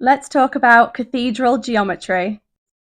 Let's talk about cathedral geometry.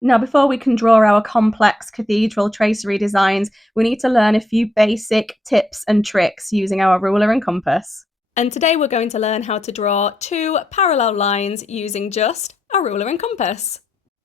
Now, before we can draw our complex cathedral tracery designs, we need to learn a few basic tips and tricks using our ruler and compass. And today we're going to learn how to draw two parallel lines using just a ruler and compass.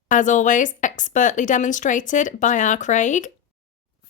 As always, expertly demonstrated by our Craig.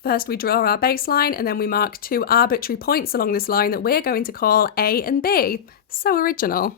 First we draw our baseline and then we mark two arbitrary points along this line that we're going to call A and B. So original.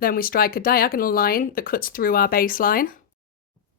Then we strike a diagonal line that cuts through our baseline.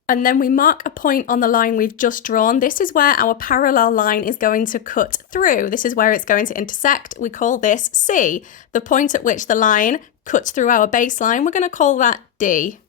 And then we mark a point on the line we've just drawn. This is where our parallel line is going to cut through. This is where it's going to intersect. We call this C. The point at which the line cuts through our baseline, we're going to call that D.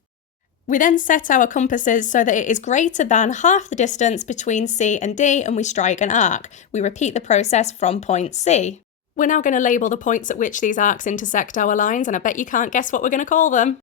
We then set our compasses so that it is greater than half the distance between C and D, and we strike an arc. We repeat the process from point C. We're now going to label the points at which these arcs intersect our lines, and I bet you can't guess what we're going to call them.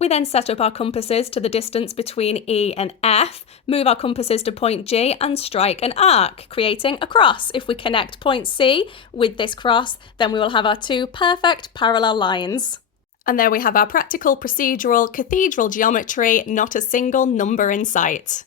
We then set up our compasses to the distance between E and F, move our compasses to point G and strike an arc, creating a cross. If we connect point C with this cross, then we will have our two perfect parallel lines. And there we have our practical, procedural, cathedral geometry, not a single number in sight.